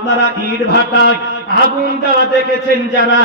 আপনারা ইট ভাটায় আগুন দেওয়া দেখেছেন, যারা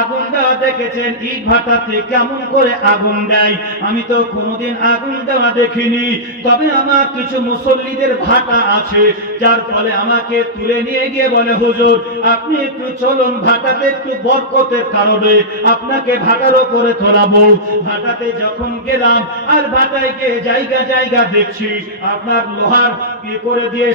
আগুন দেওয়া দেখেছেন ইট ভাটাতে কেমন করে আগুন দেয়, আমি তো কোনোদিন আগুন দেওয়া দেখিনি। তবে আমার কিছু মুসল্লিদের ভাটা আছে, যার ফলে আমাকে তুলে নিয়ে গিয়ে বলে, হুজুর আপনি একটু চলুন, ভাটাতে একটু বরকতের কারণে আপনাকে ভাটার উপরে তোলাবো। ভাটাতে যখন গেলাম আর ভাটায় গিয়ে জায়গা জায়গা দেখছি আপনার লোহার কি করে দিয়ে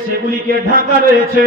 সেগুলিকে ঢাকা রয়েছে,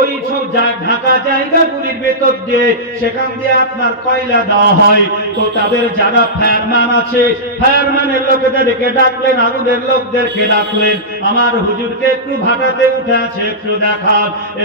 ওই সব ঢাকা জায়গাগুলির ভেতর দিয়ে সেখান দিয়ে আপনার কয়লা দেওয়া হয়। তো তাদের যারা ফায়ারম্যান আছে, ফায়ারম্যানের লোকদেরকে ডাকলেন, আগুনের লোকদেরকে ডাকলেন, আমার হুজুরকে একটু ভাটাতে উঠে আছে,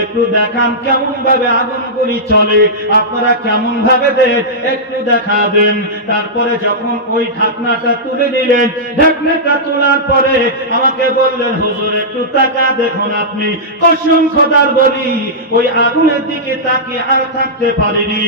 একটু দেখান কেমন ভাবে আগুনগুলি চলে, আপনারা কেমন ভাবে দেন একটু দেখা দেন। তারপরে যখন ওই ঢাকনাটা তুলে নিলেন, ঢাকনাটা তোলার পরে আমাকে বললেন, হুজুর একটু তাকা দেখুন। আপনি কসম খোদার বলি ওই আগুনের দিকে তাকিয়ে আর থাকতে পারিনি।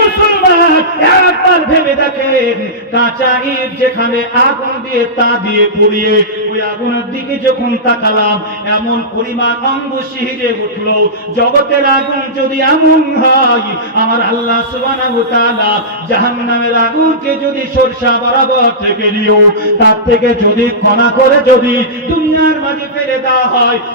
মুসলমান একবার ভেবে দেখেন, কাঁচা ইট যেখানে আগুন দিয়ে তা দিয়ে পুড়িয়ে ওই আগুনের দিকে যখন তাকালাম, এমন পরিমাণ অঙ্গ শিহরে উঠলো। জগতের আগুন যদি এমন হয়, আমার আল্লাহ সুবহানাহু ওয়া তাআলা জাহান্নামের আগুনকে যদি সরষা বরাবর থেকে নিও, তার থেকে যদি কণা করে যদি দুনিয়ার মাঝে ফেলে দেওয়া হয়,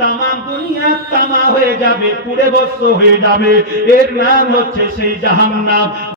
তামাম দুনিয়া তামা হয়ে যাবে, পুড়ে ভস্ম হয়ে যাবে। এর নাম হচ্ছে সেই জাহান্নাম।